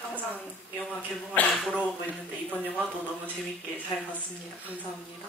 항상 영화 개봉하면 보러 오고 있는데 이번 영화도 너무 재밌게 잘 봤습니다. 감사합니다.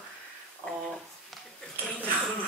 개인적으로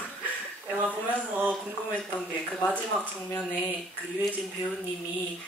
영화 보면서 궁금했던 게 그 마지막 장면에 그 유해진 배우님이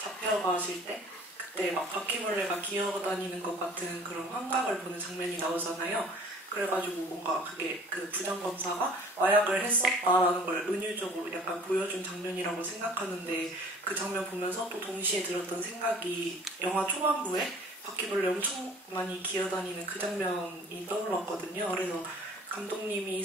잡혀가실 때 그때 막 바퀴벌레가 기어다니는 것 같은 그런 환각을 보는 장면이 나오잖아요. 그래가지고 뭔가 그게 그 부장검사가 마약을 했었다라는 걸 은유적으로 약간 보여준 장면이라고 생각하는데 그 장면 보면서 또 동시에 들었던 생각이 영화 초반부에 바퀴벌레 엄청 많이 기어다니는 그 장면이 떠올랐거든요. 그래서 감독님이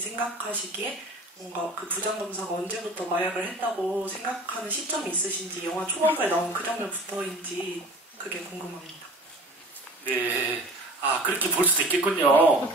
생각하시기에 뭔가 그 부장검사가 언제부터 마약을 했다고 생각하는 시점이 있으신지 영화 초반부에 나온 그 장면부터인지 그게 궁금합니다. 네. 그렇게 볼 수도 있겠군요.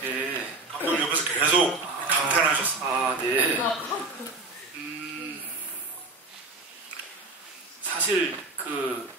네. 감독님 옆에서 계속 감탄하셨습니다. 네. 사실 그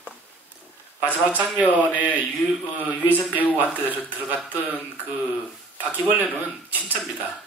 마지막 장면에 유해진 배우한테 들어갔던 그 바퀴벌레는 진짜입니다.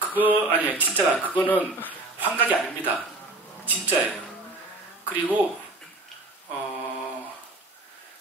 그거는 환각이 아닙니다. 진짜예요. 그리고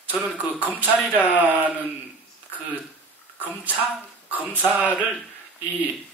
저는 그 검찰이라는 그 검사를 이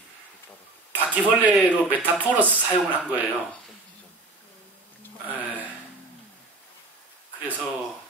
바퀴벌레로 메타포로서 사용을 한 거예요. 그래서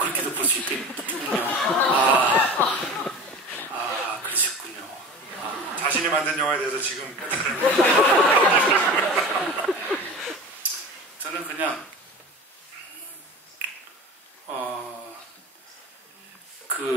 그렇게도 볼 수 있겠군요. 그러셨군요. 자신이 만든 영화에 대해서 지금 저는 그냥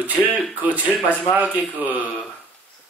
제일 마지막에 그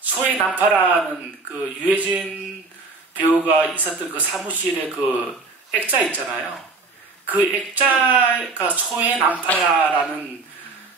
소의 난파라는 그 유해진 배우가 있었던 그 사무실에 그 액자 있잖아요. 그 액자가 소의 난파라는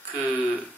그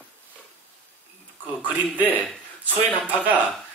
글인데 소의 난파가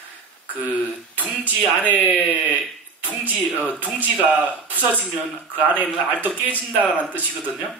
그 둥지 안에 둥지가 부서지면 그 안에 있는 알도 깨진다는 뜻이거든요.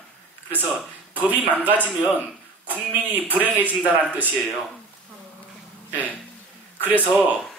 그래서 법이 망가지면 국민이 불행해진다는 뜻이에요. 네. 그래서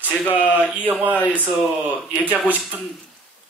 제가 이 영화에서 얘기하고 싶은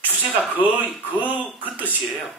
주제가 그 뜻이에요.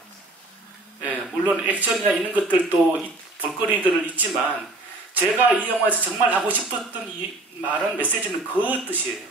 네. 물론 액션이나 이런 것들도 볼거리들은 있지만 제가 이 영화에서 정말 하고 싶었던 이 말은 메시지는 그 뜻이에요.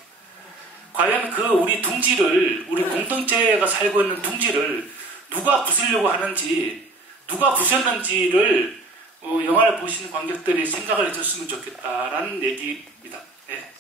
과연 우리 둥지를, 우리 공동체가 살고 있는 둥지를 누가 부수려고 하는지, 누가 부셨는지를 영화를 보시는 관객들이 생각을 해줬으면 좋겠다라는 얘기입니다. 네.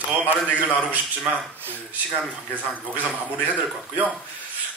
더 많은 얘기를 나누고 싶지만 시간 관계상 여기서 마무리해야 될 것 같고요.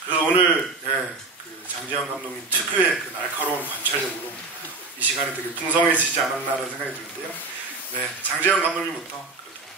그래서 오늘 그 장지현 감독님 특유의 그 날카로운 관찰력으로 이 시간이 되게 풍성해지지 않았나라는 생각이 드는데요. 네, 장지현 감독님부터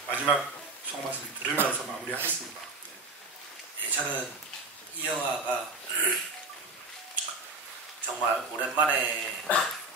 마지막 성말씀 들으면서 마무리하겠습니다. 네, 저는 이 영화가 정말 오랜만에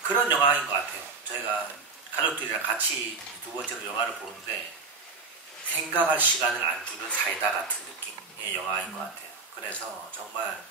그런 영화인 것 같아요. 저희가 가족들이랑 같이 두 번째로 영화를 보는데 생각할 시간을 안 주는 사이다 같은 느낌의 영화인 것 같아요. 그래서 정말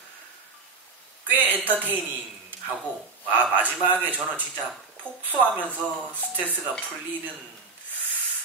꽤 엔터테이닝하고 마지막에 저는 진짜 폭소하면서 스트레스가 풀리는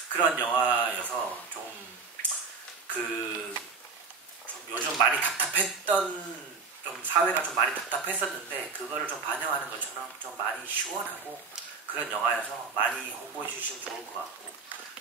그런 영화여서 좀 요즘 많이 답답했던 좀 사회가 좀 많이 답답했었는데 그거를 좀 반영하는 것처럼 좀 많이 시원하고 그런 영화여서 많이 홍보해 주시면 좋을 것 같고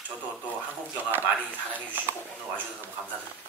저도 또 한국 영화 많이 사랑해 주시고 오늘 와주셔서 너무 감사드립니다.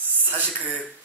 사실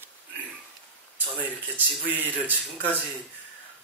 저는 이렇게 GV를 지금까지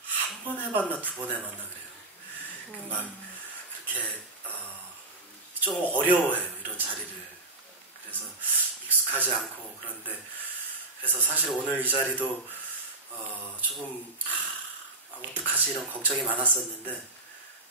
한 번 해봤나 두 번 해봤나 그래요. 막 그렇게 좀 어려워해요 이런 자리를. 그래서 익숙하지 않고 그런데 그래서 사실 오늘 이 자리도 조금 어떡하지 이런 걱정이 많았었는데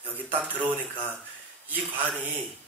여기 딱 들어오니까 이 구관이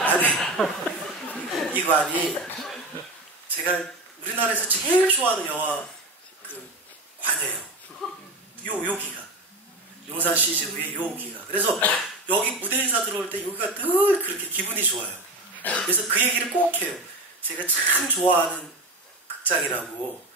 아니 이 관이 제가 우리나라에서 제일 좋아하는 영화 관이에요. 여기가 용산 CGV의 여기가. 그래서 여기 무대 인사 들어올 때 여기가 늘 그렇게 기분이 좋아요. 그래서 그 얘기를 꼭 해요. 제가 참 좋아하는 극장이라고.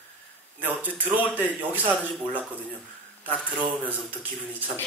근데 어째 들어올 때 여기서 하는 줄 몰랐거든요. 딱 들어오면서부터 기분이 참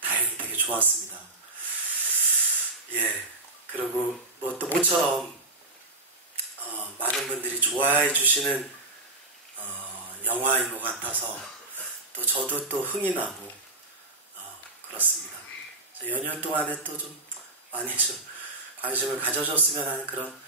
다행히 되게 좋았습니다. 예. 그리고 또 모처럼 많은 분들이 좋아해 주시는 영화인 것 같아서 또 저도 또 흥이 나고 그렇습니다. 연휴 동안에 또 좀 많이 좀 관심을 가져줬으면 하는 그런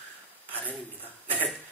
바람입니다. 네.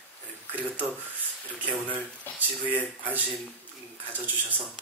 그리고 또 이렇게 오늘 GV에 관심 가져주셔서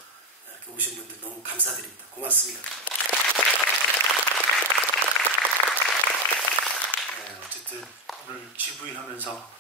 이렇게 오신 분들 너무 감사드립니다. 고맙습니다. 네, 어쨌든 오늘 GV 하면서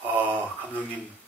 감독님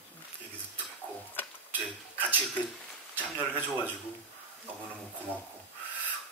얘기도 듣고 이제 같이 이렇게 참여를 해줘가지고 너무너무 고맙고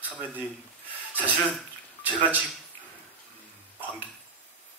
선배님 사실은 제가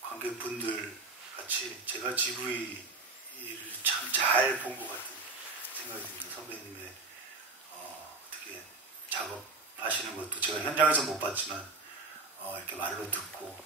관객분들 같이 제가 GV를 참 잘 본 것 같은 생각이 듭니다. 선배님의 어떻게 작업하시는 것도 제가 현장에서 못 봤지만 이렇게 말로 듣고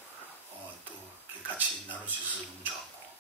또 이렇게 같이 나눌 수 있어서 너무 좋았고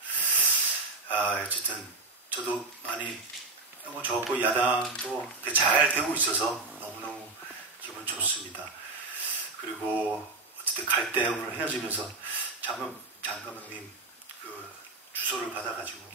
어쨌든 저도 많이 너무 좋았고 야당도 이렇게 잘 되고 있어서 너무너무 기분 좋습니다. 그리고 어쨌든 갈 때 오늘 헤어지면서 장 감독님 주소를 받아가지고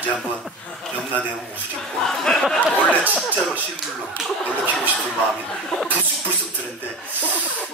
이제 한번 영라대형 옷을 입고 원래 진짜로 실물로 놀래키고 싶은 마음이 불쑥불쑥 드는데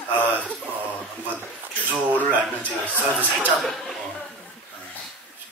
한번 주소를 알면 제가 사람들 살짝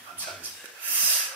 감사하겠습니다.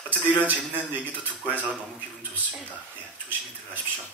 어쨌든 이런 재밌는 얘기도 듣고 해서 너무 기분 좋습니다. 예, 조심히 들어가십시오.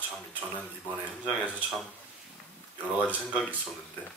참 저는 이번에 현장에서 참 여러 가지 생각이 있었는데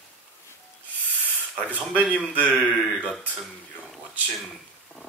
이렇게 선배님들 같은 이런 멋진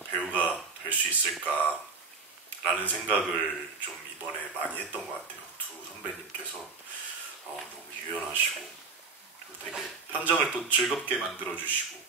배우가 될 수 있을까라는 생각을 좀 이번에 많이 했던 것 같아요. 두 선배님께서 너무 유연하시고 그리고 되게 현장을 또 즐겁게 만들어주시고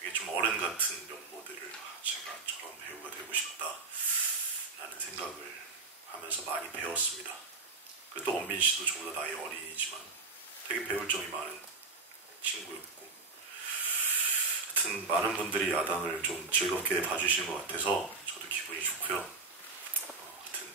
되게 좀 어른 같은 면모들을 제가 저런 배우가 되고 싶다라는 생각을 하면서 많이 배웠습니다. 그리고 또 원빈 씨도 저보다 나이 어리지만 되게 배울 점이 많은 친구였고 하여튼 많은 분들이 야당을 좀 즐겁게 봐주시는 것 같아서 저도 기분이 좋고요. 하여튼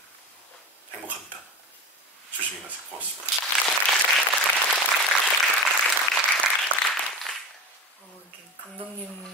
행복합니다. 조심히 가세요. 고맙습니다. 이렇게 감독님들과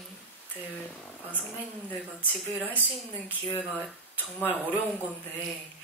선배님들과 GV를 할 수 있는 기회가 정말 어려운 건데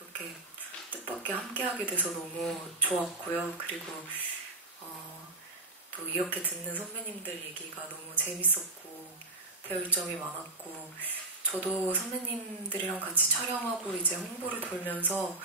이렇게 뜻밖의 함께하게 돼서 너무 좋았고요. 그리고 또 이렇게 듣는 선배님들 얘기가 너무 재밌었고 배울 점이 많았고 저도 선배님들이랑 같이 촬영하고 이제 홍보를 돌면서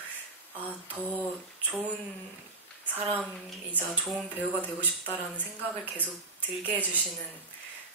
더 좋은 사람이자 좋은 배우가 되고 싶다라는 생각을 계속 들게 해주시는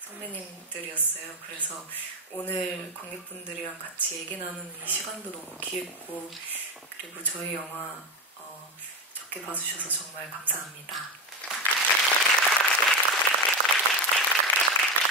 선배님들이었어요. 그래서 오늘 관객분들이랑 같이 얘기 나누는 이 시간도 너무 귀했고 그리고 저희 영화 좋게 봐주셔서 정말 감사합니다.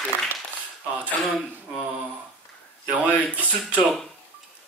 네, 저는 영화의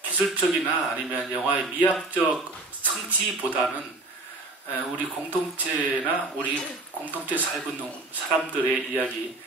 기술적이나 아니면 영화의 미학적 성취보다는 우리 공동체나 우리 공동체 살고 있는 사람들의 이야기,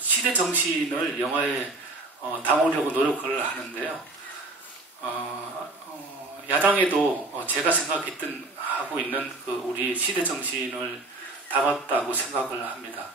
시대 정신을 영화에 담으려고 노력을 하는데요. 야당에도 제가 생각했던 하고 있는 그 우리 시대 정신을 담았다고 생각을 합니다.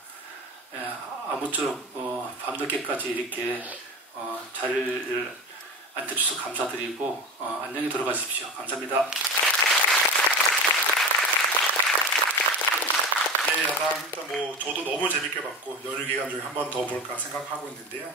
아무쪼록 밤늦게까지 이렇게 자리를 앉아주셔서 감사드리고 안녕히 돌아가십시오. 감사합니다. 네, 야당 일단 뭐 저도 너무 재밌게 봤고 연휴 기간 중에 한 번 더 볼까 생각하고 있는데요.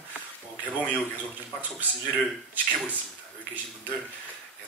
개봉 이후 계속 좀 박스오피스 1위를 지키고 있습니다. 여기 계신 분들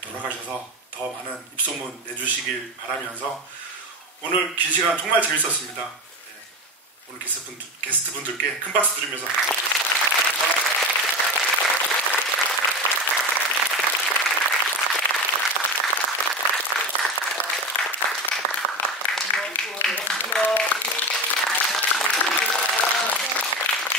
돌아가셔서 더 많은 입소문 내주시길 바라면서 오늘 긴 시간 정말 재밌었습니다. 오늘 게스트분들께 큰 박수 드리면서